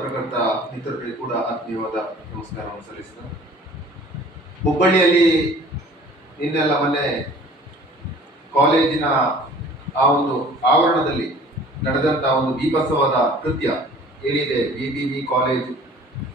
ಪತ್ರಕರ್ತ ಮಿತ್ರರಿಗೆ ಕೂಡ ಆತ್ಮೀಯವಾದ ನಮಸ್ಕಾರವನ್ನು ಸಲ್ಲಿಸಿದ. ಹುಬ್ಬಳ್ಳಿಯಲ್ಲಿ ನಿನ್ನೆಲ್ಲ ಮೊನ್ನೆ ಕಾಲೇಜಿನ ಆ ಒಂದು ಆವರಣದಲ್ಲಿ ನಡೆದಂತ ಒಂದು ಬೀಭತ್ಸವಾದ ಕೃತ್ಯ ಏನಿದೆ, BBV ಕಾಲೇಜ್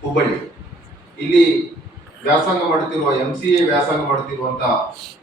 ಹುಬ್ಬಳ್ಳಿ, ಇಲ್ಲಿ ವ್ಯಾಸಂಗ ಮಾಡುತ್ತಿರುವ MCA ವ್ಯಾಸಂಗ ಮಾಡುತ್ತಿರುವಂತ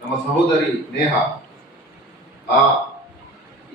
ನಮ್ಮ ಸಹೋದರಿ ನೇಹಾ, ಆ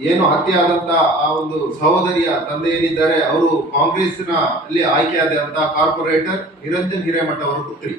ಏನು ಹತ್ಯೆ ಆದಂತ ಆ ಒಂದು ಸಹೋದರಿಯ ತಂದೆ ಏನಿದ್ದಾರೆ, ಅವರು ಕಾಂಗ್ರೆಸ್ನ ಅಲ್ಲಿ ಆಯ್ಕೆಯಾದಂತ ಕಾರ್ಪೊರೇಟರ್ ನಿರಂಜನ್ ಹಿರೇಮಠ ಅವರ ಪುತ್ರಿ.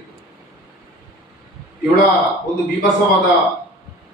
ಇವಳ ಒಂದು ಬೀಭತ್ಸವಾದ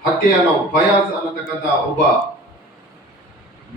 ಹತ್ಯೆಯನ್ನು ಫಯಾಜ್ ಅನ್ನತಕ್ಕಂಥ ಒಬ್ಬ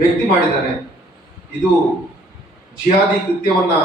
ವ್ಯಕ್ತಿ ಮಾಡಿದ್ದಾನೆ. ಇದು ಜಿಹಾದಿ ಕೃತ್ಯವನ್ನ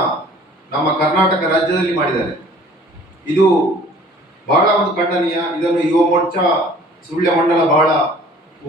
ನಮ್ಮ ಕರ್ನಾಟಕ ರಾಜ್ಯದಲ್ಲಿ ಮಾಡಿದ್ದಾರೆ. ಇದು ಬಹಳ ಒಂದು ಖಂಡನೀಯ. ಇದನ್ನು ಯುವ ಮೋರ್ಚಾ ಸುಳ್ಯ ಮಂಡಲ ಬಹಳ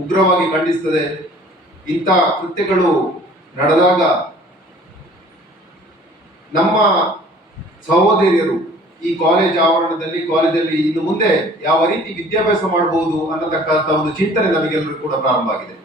ಉಗ್ರವಾಗಿ ಖಂಡಿಸುತ್ತದೆ. ಇಂಥ ಕೃತ್ಯಗಳು ನಡೆದಾಗ ನಮ್ಮ ಸಹೋದರಿಯರು ಈ ಕಾಲೇಜಲ್ಲಿ ಇನ್ನು ಮುಂದೆ ಯಾವ ರೀತಿ ವಿದ್ಯಾಭ್ಯಾಸ ಮಾಡಬಹುದು ಅನ್ನತಕ್ಕಂಥ ಒಂದು ಚಿಂತನೆ ನಮಗೆಲ್ಲರೂ ಕೂಡ ಪ್ರಾರಂಭ ಆಗಿದೆ.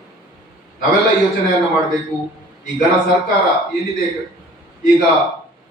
ನಾವೆಲ್ಲ ಯೋಚನೆಯನ್ನ ಮಾಡಬೇಕು. ಈ ಘನ ಸರ್ಕಾರ ಏನಿದೆ, ಈಗ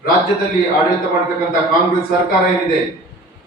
ರಾಜ್ಯದಲ್ಲಿ ಆಡಳಿತ ಮಾಡತಕ್ಕಂಥ ಕಾಂಗ್ರೆಸ್ ಸರ್ಕಾರ ಏನಿದೆ,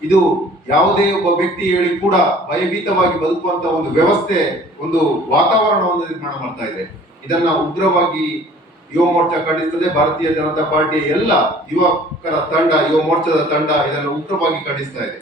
ಇದು ಯಾವುದೇ ಒಬ್ಬ ವ್ಯಕ್ತಿ ಹೇಳಿ ಕೂಡ ಭಯಭೀತವಾಗಿ ಬದುಕುವಂತ ಒಂದು ವ್ಯವಸ್ಥೆ, ಒಂದು ವಾತಾವರಣವನ್ನು ನಿರ್ಮಾಣ ಮಾಡ್ತಾ ಇದೆ. ಇದನ್ನ ಉಗ್ರವಾಗಿ ಯುವ ಮೋರ್ಚಾ ಖಂಡಿಸುತ್ತದೆ. ಭಾರತೀಯ ಜನತಾ ಪಾರ್ಟಿಯ ಎಲ್ಲ ಯುವಕರ ತಂಡ, ಯುವ ಮೋರ್ಚಾದ ತಂಡ ಇದನ್ನು ಉಗ್ರವಾಗಿ ಖಂಡಿಸ್ತಾ ಇದೆ.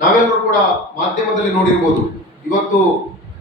ನಾವೆಲ್ಲರೂ ಕೂಡ ಮಾಧ್ಯಮದಲ್ಲಿ ನೋಡಿರ್ಬೋದು, ಇವತ್ತು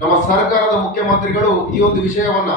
ನಮ್ಮ ಸರ್ಕಾರದ ಮುಖ್ಯಮಂತ್ರಿಗಳು ಈ ಒಂದು ವಿಷಯವನ್ನ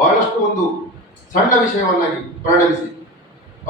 ಬಹಳಷ್ಟು ಒಂದು ಸಣ್ಣ ವಿಷಯವನ್ನಾಗಿ ಪರಿಣಮಿಸಿ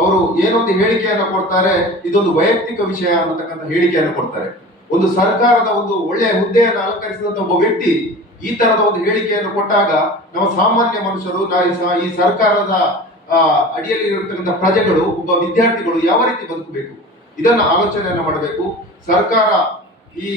ಅವರು ಏನೊಂದು ಹೇಳಿಕೆಯನ್ನು ಕೊಡ್ತಾರೆ, ಇದೊಂದು ವೈಯಕ್ತಿಕ ವಿಷಯ ಅನ್ನತಕ್ಕಂಥ ಹೇಳಿಕೆಯನ್ನು ಕೊಡ್ತಾರೆ. ಒಂದು ಸರ್ಕಾರದ ಒಂದು ಒಳ್ಳೆಯ ಹುದ್ದೆಯನ್ನು ಅಲಂಕರಿಸಿದಂತ ಒಬ್ಬ ವ್ಯಕ್ತಿ ಈ ತರದ ಒಂದು ಹೇಳಿಕೆಯನ್ನು ಕೊಟ್ಟಾಗ ನಮ್ಮ ಸಾಮಾನ್ಯ ಮನುಷ್ಯರು, ಈ ಸರ್ಕಾರದ ಅಡಿಯಲ್ಲಿ ಇರತಕ್ಕಂಥ ಪ್ರಜೆಗಳು, ಒಬ್ಬ ವಿದ್ಯಾರ್ಥಿಗಳು ಯಾವ ರೀತಿ ಬದುಕಬೇಕು, ಇದನ್ನ ಆಲೋಚನೆಯನ್ನ ಮಾಡಬೇಕು. ಸರ್ಕಾರ ಈ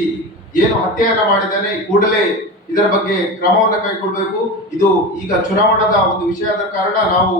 ಏನು ಹತ್ಯೆಯನ್ನ ಮಾಡಿದ್ದಾನೆ, ಕೂಡಲೇ ಇದರ ಬಗ್ಗೆ ಕ್ರಮವನ್ನು ಕೈಗೊಳ್ಳಬೇಕು. ಇದು ಈಗ ಚುನಾವಣಾದ ಒಂದು ವಿಷಯದ ಕಾರಣ ನಾವು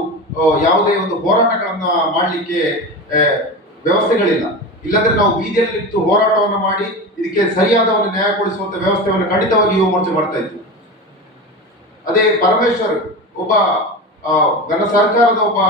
ಯಾವುದೇ ಒಂದು ಹೋರಾಟಗಳನ್ನ ಮಾಡಲಿಕ್ಕೆ ವ್ಯವಸ್ಥೆಗಳಿಲ್ಲ. ಇಲ್ಲಂದ್ರೆ ನಾವು ಬೀದಿಯಲ್ಲಿ ನಿಂತು ಹೋರಾಟವನ್ನು ಮಾಡಿ ಇದಕ್ಕೆ ಸರಿಯಾದ ಒಂದು ನ್ಯಾಯ ಕೊಡಿಸುವಂತ ವ್ಯವಸ್ಥೆಯನ್ನು ಖಂಡಿತವಾಗಿ ಯುವ ಮೋರ್ಚೆ ಮಾಡ್ತಾ ಇತ್ತು. ಅದೇ ಪರಮೇಶ್ವರ್ ಒಬ್ಬ ಘನ ಸರ್ಕಾರದ ಒಬ್ಬ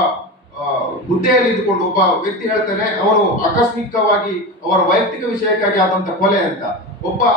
ಹುದ್ದೆಯಲ್ಲಿ ಇದ್ದುಕೊಂಡು ಒಬ್ಬ ವ್ಯಕ್ತಿ ಹೇಳ್ತಾನೆ, ಅವನು ಆಕಸ್ಮಿಕವಾಗಿ ಅವರ ವೈಯಕ್ತಿಕ ವಿಷಯಕ್ಕಾಗಿ ಆದಂತ ಕೊಲೆ ಅಂತ.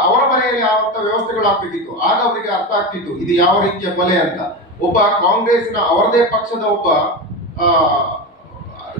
ಅವರ ಮನೆಯಲ್ಲಿ ಆದಂತ ವ್ಯವಸ್ಥೆಗಳು ಆಗ್ಬೇಕಿತ್ತು, ಆಗ ಅವರಿಗೆ ಅರ್ಥ ಆಗ್ತಿತ್ತು ಇದು ಯಾವ ರೀತಿಯ ಕೊಲೆ ಅಂತ. ಒಬ್ಬ ಕಾಂಗ್ರೆಸ್ನ ಅವರದೇ ಪಕ್ಷದ ಒಬ್ಬ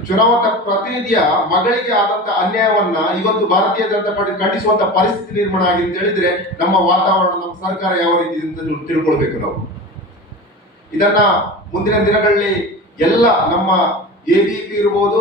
ಚುನಾವಣಾ ಪ್ರತಿನಿಧಿಯ ಮಗಳಿಗೆ ಆದಂತ ಅನ್ಯಾಯವನ್ನ ಇವತ್ತು ಭಾರತೀಯ ಜನತಾ ಪಾರ್ಟಿ ಖಂಡಿಸುವಂತ ಪರಿಸ್ಥಿತಿ ನಿರ್ಮಾಣ ಆಗಿದೆ ಅಂತ ಹೇಳಿದ್ರೆ ನಮ್ಮ ವಾತಾವರಣ, ನಮ್ಮ ಸರ್ಕಾರ ಯಾವ ರೀತಿ ಅಂತ ತಿಳ್ಕೊಳ್ಬೇಕು ನಾವು. ಇದನ್ನ ಮುಂದಿನ ದಿನಗಳಲ್ಲಿ ಎಲ್ಲ ನಮ್ಮ ABP ಇರ್ಬೋದು,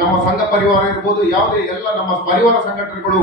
ನಮ್ಮ ಸಂಘ ಪರಿವಾರ ಇರ್ಬೋದು, ಯಾವುದೇ ಎಲ್ಲ ನಮ್ಮ ಪರಿವಾರ ಸಂಘಟನೆಗಳು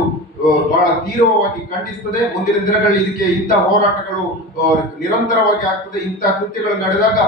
ಬಹಳ ತೀವ್ರವಾಗಿ ಖಂಡಿಸುತ್ತದೆ. ಮುಂದಿನ ದಿನಗಳಲ್ಲಿ ಇದಕ್ಕೆ ಇಂಥ ಹೋರಾಟಗಳು ನಿರಂತರವಾಗಿ ಆಗ್ತದೆ. ಇಂಥ ಕೃತ್ಯಗಳು ನಡೆದಾಗ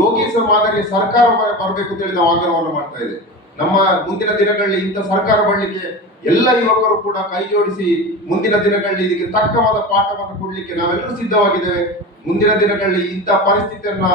ಯೋಗೀಶ್ವರ ಮಾದರಿಯ ಸರ್ಕಾರ ಬರಬೇಕು ಅಂತ ಹೇಳಿ ನಾವು ಆಗ್ರಹವನ್ನು ಮಾಡ್ತಾ ಇದ್ದೇವೆ. ನಮ್ಮ ಮುಂದಿನ ದಿನಗಳಲ್ಲಿ ಇಂಥ ಸರ್ಕಾರ ಬರಲಿಕ್ಕೆ ಎಲ್ಲ ಯುವಕರು ಕೂಡ ಕೈ ಜೋಡಿಸಿ ಮುಂದಿನ ದಿನಗಳಲ್ಲಿ ಇದಕ್ಕೆ ತಕ್ಕವಾದ ಪಾಠವನ್ನು ಕೊಡ್ಲಿಕ್ಕೆ ನಾವೆಲ್ಲರೂ ಸಿದ್ಧವಾಗಿದ್ದೇವೆ. ಮುಂದಿನ ದಿನಗಳಲ್ಲಿ ಇಂಥ ಪರಿಸ್ಥಿತಿಯನ್ನ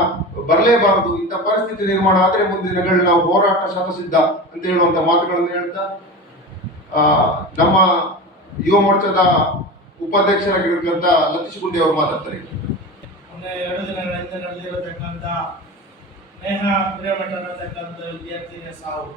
ಬರಲೇಬಾರದು. ಇಂಥ ಪರಿಸ್ಥಿತಿ ನಿರ್ಮಾಣ ಆದ್ರೆ ಮುಂದಿನ ದಿನಗಳಲ್ಲಿ ನಾವು ಹೋರಾಟ ಶತಸಿದ್ಧ ಅಂತ ಹೇಳುವಂತ ಮಾತುಗಳನ್ನು ಹೇಳ್ತಾ, ನಮ್ಮ ಯುವ ಮೋರ್ಚಾದ ಉಪಾಧ್ಯಕ್ಷರಾಗಿರ್ತಕ್ಕಂಥ ಲತೀಶ್ ಗುಂಡಿ ಅವರು ಮಾತಾಡ್ತಾರೆ. 2 ದಿನಗಳಿಂದ ನಡೆದಿರತಕ್ಕಂಥ ನೇಹಾ ಹಿರೇಮಠ ಅನ್ನತಕ್ಕಂಥ ವಿದ್ಯಾರ್ಥಿನಿಯ ಸಾವು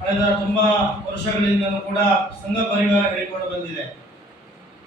ಕಳೆದ ತುಂಬಾ ವರ್ಷಗಳಿಂದಲೂ ಕೂಡ ಸಂಘ ಪರಿವಾರ ಹೇಳಿಕೊಂಡು ಬಂದಿದೆ.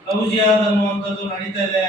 ಲವ್ ಜಿಹಾದ್ ಅನ್ನುವಂಥದ್ದು ನಡೀತಾ ಇದೆ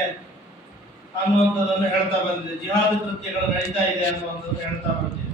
ಅನ್ನುವಂಥದ್ದನ್ನು ಹೇಳ್ತಾ ಬಂದಿದೆ. ಜಿಹಾದ್ ಕೃತ್ಯಗಳು ನಡೀತಾ ಇದೆ ಅನ್ನುವಂಥದ್ದು ಹೇಳ್ತಾ ಬಂದಿದೆ.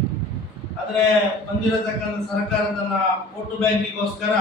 ಆದರೆ ಬಂದಿರತಕ್ಕಂಥ ಸರ್ಕಾರ ತನ್ನ ವೋಟು ಬ್ಯಾಂಕಿಗೋಸ್ಕರ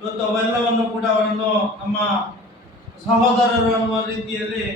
ಇವತ್ತು ಅವೆಲ್ಲವನ್ನು ಕೂಡ ಅವರನ್ನು ನಮ್ಮ ಸಹೋದರರು ಅನ್ನುವ ರೀತಿಯಲ್ಲಿ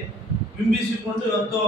ಬಿಂಬಿಸಿಕೊಂಡು ಇವತ್ತು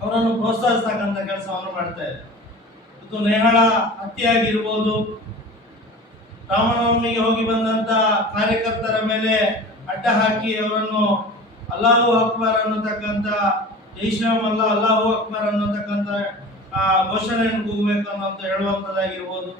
ಅವರನ್ನು ಪ್ರೋತ್ಸಾಹಿಸ್ತಕ್ಕಂಥ ಕೆಲಸವನ್ನು ಮಾಡ್ತಾ ಇದೆ. ಇವತ್ತು ನೇಹಾಳ ಹತ್ಯೆ ಆಗಿರ್ಬೋದು, ರಾಮನವಮಿಗೆ ಹೋಗಿ ಬಂದಂತ ಕಾರ್ಯಕರ್ತರ ಮೇಲೆ ಅಡ್ಡ ಹಾಕಿ ಅವರನ್ನು ಅಲ್ಲಾಹು ಅಕ್ಬರ್ ಅನ್ನತಕ್ಕಂಥ ಜೈ ಶ್ರೀರಾಮ್ ಅಲ್ಲಾಹು ಅಕ್ಬರ್ ಅನ್ನತಕ್ಕಂಥ ಘೋಷಣೆಯನ್ನು ಕೂಗಬೇಕು ಅನ್ನೋಂತ ಹೇಳುವಂಥದ್ದಾಗಿರ್ಬೋದು,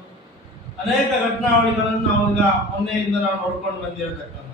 ಅನೇಕ ಘಟನಾವಳಿಗಳನ್ನು ನಾವು ಈಗ ಮೊನ್ನೆಯಿಂದ ನಾವು ನೋಡ್ಕೊಂಡು ಬಂದಿರತಕ್ಕಂಥ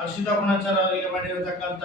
ಹರ್ಷಿತಾ ಪುಣಾಚಾರ್ ಅವರಿಗೆ ಮಾಡಿರತಕ್ಕಂಥ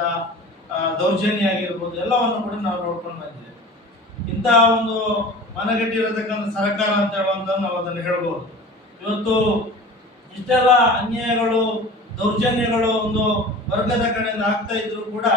ದೌರ್ಜನ್ಯ ಆಗಿರ್ಬೋದು, ಎಲ್ಲವನ್ನು ಕೂಡ ನಾವು ನೋಡ್ಕೊಂಡು ಬಂದಿದ್ದೇವೆ. ಇಂತಹ ಒಂದು ಮನಗಟ್ಟಿರತಕ್ಕಂಥ ಸರ್ಕಾರ ಅಂತ ಹೇಳುವಂತ ನಾವು ಅದನ್ನು ಹೇಳ್ಬೋದು. ಇವತ್ತು ಇಷ್ಟೆಲ್ಲ ಅನ್ಯಾಯಗಳು, ದೌರ್ಜನ್ಯಗಳು ಒಂದು ವರ್ಗದ ಕಡೆಯಿಂದ ಆಗ್ತಾ ಇದ್ರು ಕೂಡ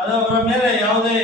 ಅದವರ ಮೇಲೆ ಯಾವುದೇ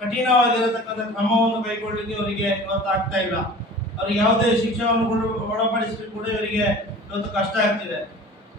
ಕಠಿಣವಾಗಿರತಕ್ಕಂಥ ಕ್ರಮವನ್ನು ಕೈಗೊಳ್ಳಲಿಕ್ಕೆ ಅವರಿಗೆ ಇವತ್ತು ಆಗ್ತಾ ಇಲ್ಲ. ಅವರಿಗೆ ಯಾವುದೇ ಶಿಕ್ಷಣವನ್ನು ಒಳಪಡಿಸಲಿಕ್ಕೆ ಕೂಡ ಇವರಿಗೆ ಇವತ್ತು ಕಷ್ಟ ಆಗ್ತಿದೆ.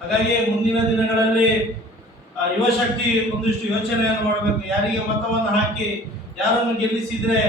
ಹಾಗಾಗಿ ಮುಂದಿನ ದಿನಗಳಲ್ಲಿ ಯುವ ಶಕ್ತಿ ಒಂದಿಷ್ಟು ಯೋಚನೆಯನ್ನು ಮಾಡಬೇಕು. ಯಾರಿಗೆ ಮತವನ್ನು ಹಾಕಿ ಯಾರನ್ನು ಗೆಲ್ಲಿಸಿದ್ರೆ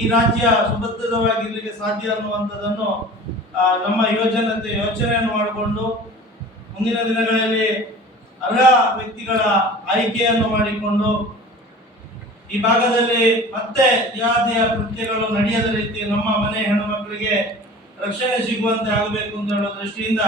ಈ ರಾಜ್ಯ ಸುಭದ್ರವಾಗಿರ್ಲಿಕ್ಕೆ ಸಾಧ್ಯ ಅನ್ನುವಂಥದ್ದನ್ನು ನಮ್ಮ ಯುವಜನತೆ ಯೋಚನೆಯನ್ನು ಮಾಡಿಕೊಂಡು ಮುಂದಿನ ದಿನಗಳಲ್ಲಿ ಅರ್ಹ ವ್ಯಕ್ತಿಗಳ ಆಯ್ಕೆಯನ್ನು ಮಾಡಿಕೊಂಡು ಈ ಭಾಗದಲ್ಲಿ ಮತ್ತೆ ಯಾವುದೇ ಕೃತ್ಯಗಳು ನಡೆಯದ ರೀತಿ ನಮ್ಮ ಮನೆ ಹೆಣ್ಣು ಮಕ್ಕಳಿಗೆ ರಕ್ಷಣೆ ಸಿಗುವಂತೆ ಆಗಬೇಕು ಅಂತ ಹೇಳೋ ದೃಷ್ಟಿಯಿಂದ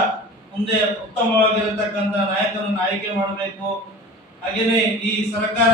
ಮುಂದೆ ಉತ್ತಮವಾಗಿರತಕ್ಕಂಥ ನಾಯಕರನ್ನು ಆಯ್ಕೆ ಮಾಡಬೇಕು. ಹಾಗೇನೆ ಈ ಸರ್ಕಾರ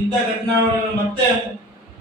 ಇಂಥ ಘಟನಾವಳಿಗಳು ಮತ್ತೆ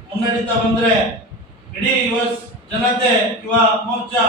ಮುನ್ನಡೀತಾ ಬಂದ್ರೆ ಇಡೀ ಯುವ ಜನತೆ ಯುವ ಮೋರ್ಚಾ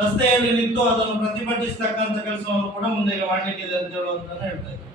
ರಸ್ತೆಯಲ್ಲಿ ನಿಂತು ಅದನ್ನು ಪ್ರತಿಭಟಿಸತಕ್ಕಂಥ ಕೆಲಸವನ್ನು ಕೂಡ ಮುಂದೆ ಮಾಡಲಿಕ್ಕಿದೆ ಅಂತ ಹೇಳುವಂತ ಹೇಳ್ತಾ ಇದ್ದಾರೆ.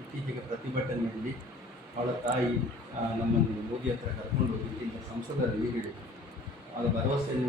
ಇತ್ತೀಚೆಗೆ ಪ್ರತಿಭಟನೆಯಲ್ಲಿ ಅವಳ ತಾಯಿ ನಮ್ಮನ್ನು ಮೋದಿ ಹತ್ರ ಕರ್ಕೊಂಡು ಹೋಗಿ ಇಲ್ಲಿಂದ ಸಂಸದರಲ್ಲಿ ನೀಡಿದರು. ಅವರ ಭರವಸೆಯನ್ನು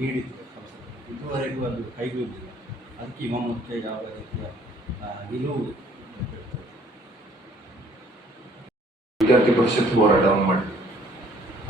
ನೀಡಿದರು ಸಂಸದರು. ಇದುವರೆಗೂ ಅದು ಕೈಗೂಡಿಲ್ಲ. ಅದಕ್ಕೆ ಯುವ ಮೋರ್ಚಾ ಯಾವ ರೀತಿಯ ನಿಲುವು ವಿದ್ಯಾರ್ಥಿ ಪರಿಷತ್ ಹೋರಾಟವನ್ನು ಮಾಡಿ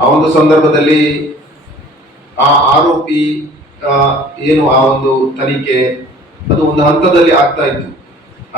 ಆ ಒಂದು ಸಂದರ್ಭದಲ್ಲಿ ಆ ಆರೋಪಿ ಏನು ಆ ಒಂದು ತನಿಖೆ ಅದು ಒಂದು ಹಂತದಲ್ಲಿ ಆಗ್ತಾ ಇತ್ತು.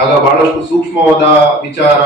ಆಗ ಬಹಳಷ್ಟು ಸೂಕ್ಷ್ಮವಾದ ವಿಚಾರ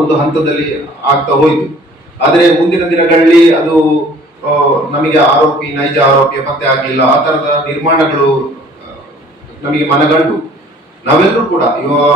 ಒಂದು ಹಂತದಲ್ಲಿ ಆಗ್ತಾ ಹೋಯಿತು. ಆದರೆ ಮುಂದಿನ ದಿನಗಳಲ್ಲಿ ಅದು ನಮಗೆ ನೈಜ ಆರೋಪಿಯ ಪತ್ತೆ ಆಗಲಿಲ್ಲ. ಆ ತರದ ನಿರ್ಮಾಣಗಳು ನಮಗೆ ಮನಗಂಡು ನಾವೆಲ್ಲರೂ ಕೂಡ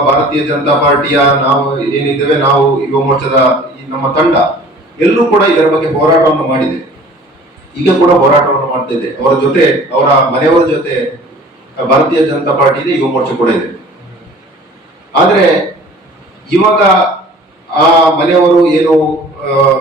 ಭಾರತೀಯ ಜನತಾ ಪಾರ್ಟಿಯ ನಾವು ಏನಿದ್ದೇವೆ, ನಾವು ಯುವ ಮೋರ್ಚಾದ ನಮ್ಮ ತಂಡ ಎಲ್ಲರೂ ಕೂಡ ಇದರ ಬಗ್ಗೆ ಹೋರಾಟವನ್ನು ಮಾಡಿದೆ. ಈಗ ಕೂಡ ಹೋರಾಟವನ್ನು ಮಾಡ್ತಾ ಇದೆ. ಅವರ ಜೊತೆ ಅವರ ಮನೆಯವರ ಜೊತೆ ಭಾರತೀಯ ಜನತಾ ಪಾರ್ಟಿ ಇದೆ, ಯುವ ಮೋರ್ಚಾ ಕೂಡ ಇದೆ. ಆದ್ರೆ ಇವಾಗ ಆ ಮನೆಯವರು ಏನು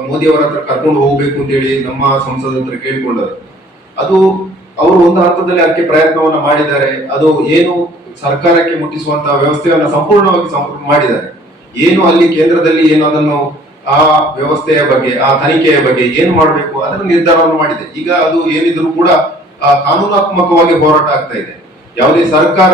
ಮೋದಿಯವರ ಹತ್ರ ಕರ್ಕೊಂಡು ಹೋಗ್ಬೇಕು ಅಂತ ಹೇಳಿ ನಮ್ಮ ಸಂಸದ ಹತ್ರ ಕೇಳಿಕೊಂಡರು. ಅದು ಅವರು ಒಂದು ಹಂತದಲ್ಲಿ ಅದಕ್ಕೆ ಪ್ರಯತ್ನವನ್ನ ಮಾಡಿದ್ದಾರೆ. ಅದು ಏನು ಸರ್ಕಾರಕ್ಕೆ ಮುಟ್ಟಿಸುವಂತಹ ವ್ಯವಸ್ಥೆಯನ್ನ ಸಂಪೂರ್ಣವಾಗಿ ಮಾಡಿದ್ದಾರೆ. ಏನು ಅಲ್ಲಿ ಕೇಂದ್ರದಲ್ಲಿ ಏನು ಅದನ್ನು ಆ ವ್ಯವಸ್ಥೆಯ ಬಗ್ಗೆ ಆ ತನಿಖೆಯ ಬಗ್ಗೆ ಏನು ಮಾಡಬೇಕು ಅದನ್ನು ನಿರ್ಧಾರವನ್ನು ಮಾಡಿದೆ. ಈಗ ಅದು ಏನಿದ್ರು ಕೂಡ ಕಾನೂನಾತ್ಮಕವಾಗಿ ಹೋರಾಟ ಆಗ್ತಾ ಇದೆ. ಯಾವುದೇ ಸರ್ಕಾರ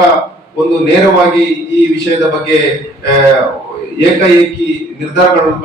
ಒಂದು ನೇರವಾಗಿ ಈ ವಿಷಯದ ಬಗ್ಗೆ ಏಕಾಏಕಿ ನಿರ್ಧಾರಗಳನ್ನು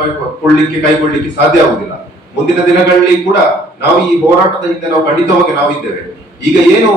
ಕೈಗೊಳ್ಳಿಕ್ಕೆ ಸಾಧ್ಯ ಆಗುದಿಲ್ಲ. ಮುಂದಿನ ದಿನಗಳಲ್ಲಿ ಕೂಡ ನಾವು ಈ ಹೋರಾಟದ ಹಿಂದೆ ನಾವು ಖಂಡಿತವಾಗಿ ನಾವಿದ್ದೇವೆ. ಈಗ ಏನು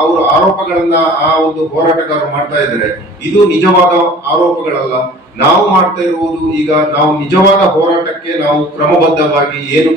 ಅವರು ಆರೋಪಗಳನ್ನ ಆ ಒಂದು ಹೋರಾಟಗಾರರು ಮಾಡ್ತಾ ಇದ್ದಾರೆ, ಇದು ನಿಜವಾದ ಆರೋಪಗಳಲ್ಲ. ನಾವು ಮಾಡ್ತಾ ಇರುವುದು ಈಗ ನಾವು ನಿಜವಾದ ಹೋರಾಟಕ್ಕೆ ನಾವು ಕ್ರಮಬದ್ಧವಾಗಿ ಏನು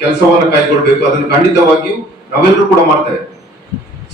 ಕೆಲಸವನ್ನ ಕೈಗೊಳ್ಬೇಕು ಅದನ್ನು ಖಂಡಿತವಾಗಿಯೂ ನಾವೆಲ್ಲರೂ ಕೂಡ ಮಾಡ್ತೇವೆ.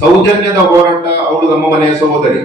ಸೌಜನ್ಯದ ಹೋರಾಟ, ಅವಳು ನಮ್ಮ ಮನೆಯ ಸಹೋದರಿ,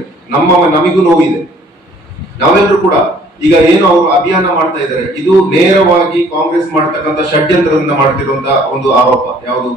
ನಮಿಗೂ ನೋವಿದೆ. ನಾವೆಲ್ಲರೂ ಕೂಡ ಈಗ ಏನು ಅವರು ಅಭಿಯಾನ ಮಾಡ್ತಾ ಇದ್ದಾರೆ, ಇದು ನೇರವಾಗಿ ಕಾಂಗ್ರೆಸ್ ಮಾಡತಕ್ಕಂಥ ಷಡ್ಯಂತ್ರದಿಂದ ಮಾಡ್ತಿರುವಂತ ಒಂದು ಆರೋಪ. ಯಾವುದು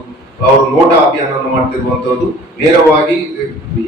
ಅವರು ನೋಟಾ ಅಭಿಯಾನವನ್ನು ಮಾಡ್ತಿರುವಂತದ್ದು ನೇರವಾಗಿ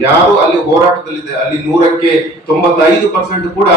ಯಾರು ಅಲ್ಲಿ ಹೋರಾಟದಲ್ಲಿದೆ ಅಲ್ಲಿ 100ಕ್ಕೆ 95% ಕೂಡ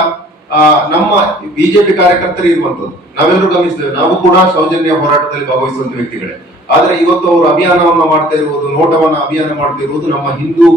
ನಮ್ಮ ಬಿಜೆಪಿ ಕಾರ್ಯಕರ್ತರು ಇರುವಂತದ್ದು ನಾವೆಲ್ಲರೂ ಗಮನಿಸ್ತೇವೆ. ನಾವು ಕೂಡ ಸೌಜನ್ಯ ಹೋರಾಟದಲ್ಲಿ ಭಾಗವಹಿಸುವಂತ ವ್ಯಕ್ತಿಗಳೇ. ಆದ್ರೆ ಇವತ್ತು ಅವರು ಅಭಿಯಾನವನ್ನ ಮಾಡ್ತಾ ಇರುವುದು, ನೋಟವನ್ನ ಅಭಿಯಾನ ಮಾಡ್ತಾ ಇರುವುದು ನಮ್ಮ ಹಿಂದೂ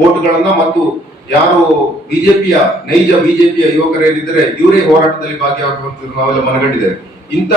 ವೋಟ್ಗಳನ್ನ ಮತ್ತು ಯಾರು ನೈಜ ಬಿಜೆಪಿಯ ಯುವಕರೇನಿದ್ದಾರೆ ಇವರೇ ಹೋರಾಟದಲ್ಲಿ ಭಾಗಿಯಾಗುವಂತ ನಾವೆಲ್ಲ ಮನಗಂಡಿದ್ದೇವೆ. ಇಂಥ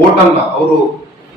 ವೋಟನ್ನ ಅವರು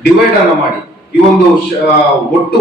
ಡಿವೈಡ್ ಅನ್ನ ಮಾಡಿ ಈ ಒಂದು ಒಟ್ಟು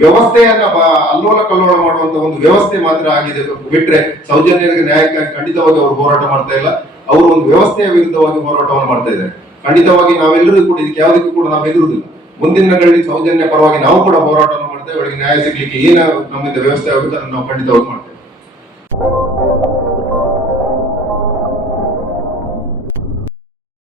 ವ್ಯವಸ್ಥೆಯನ್ನ ಅಲ್ಲೋಲ ಕಲ್ಲೋಲ ಮಾಡುವಂತ ಒಂದು ವ್ಯವಸ್ಥೆ ಮಾತ್ರ ಆಗಿದೆ. ಬಿಟ್ರೆ ಸೌಜನ್ಯರಿಗೆ ನ್ಯಾಯಕ್ಕಾಗಿ ಖಂಡಿತವಾಗಿ ಅವರು ಹೋರಾಟ ಮಾಡ್ತಾ ಇಲ್ಲ. ಅವರು ಒಂದು ವ್ಯವಸ್ಥೆಯ ವಿರುದ್ಧವಾಗಿ ಹೋರಾಟವನ್ನು ಮಾಡ್ತಾ ಇದ್ದಾರೆ. ಖಂಡಿತವಾಗಿ ನಾವೆಲ್ಲರೂ ಕೂಡ ಇದಕ್ಕೆ ಯಾವುದಕ್ಕೂ ಕೂಡ ನಾವು ಎದುರುದಿಲ್ಲ. ಮುಂದಿನ ದಿನಗಳಲ್ಲಿ ಸೌಜನ್ಯ ಪರವಾಗಿ ನಾವು ಕೂಡ ಹೋರಾಟವನ್ನು ಮಾಡ್ತೇವೆ. ಅವರಿಗೆ ನ್ಯಾಯ ಸಿಗ್ಲಿಕ್ಕೆ ಏನು ನಮ್ಮಿಂದ ವ್ಯವಸ್ಥೆ ಆಗುತ್ತೆ ಅದನ್ನು ನಾವು ಖಂಡಿತವಾಗಿ ಮಾಡ್ತೇವೆ.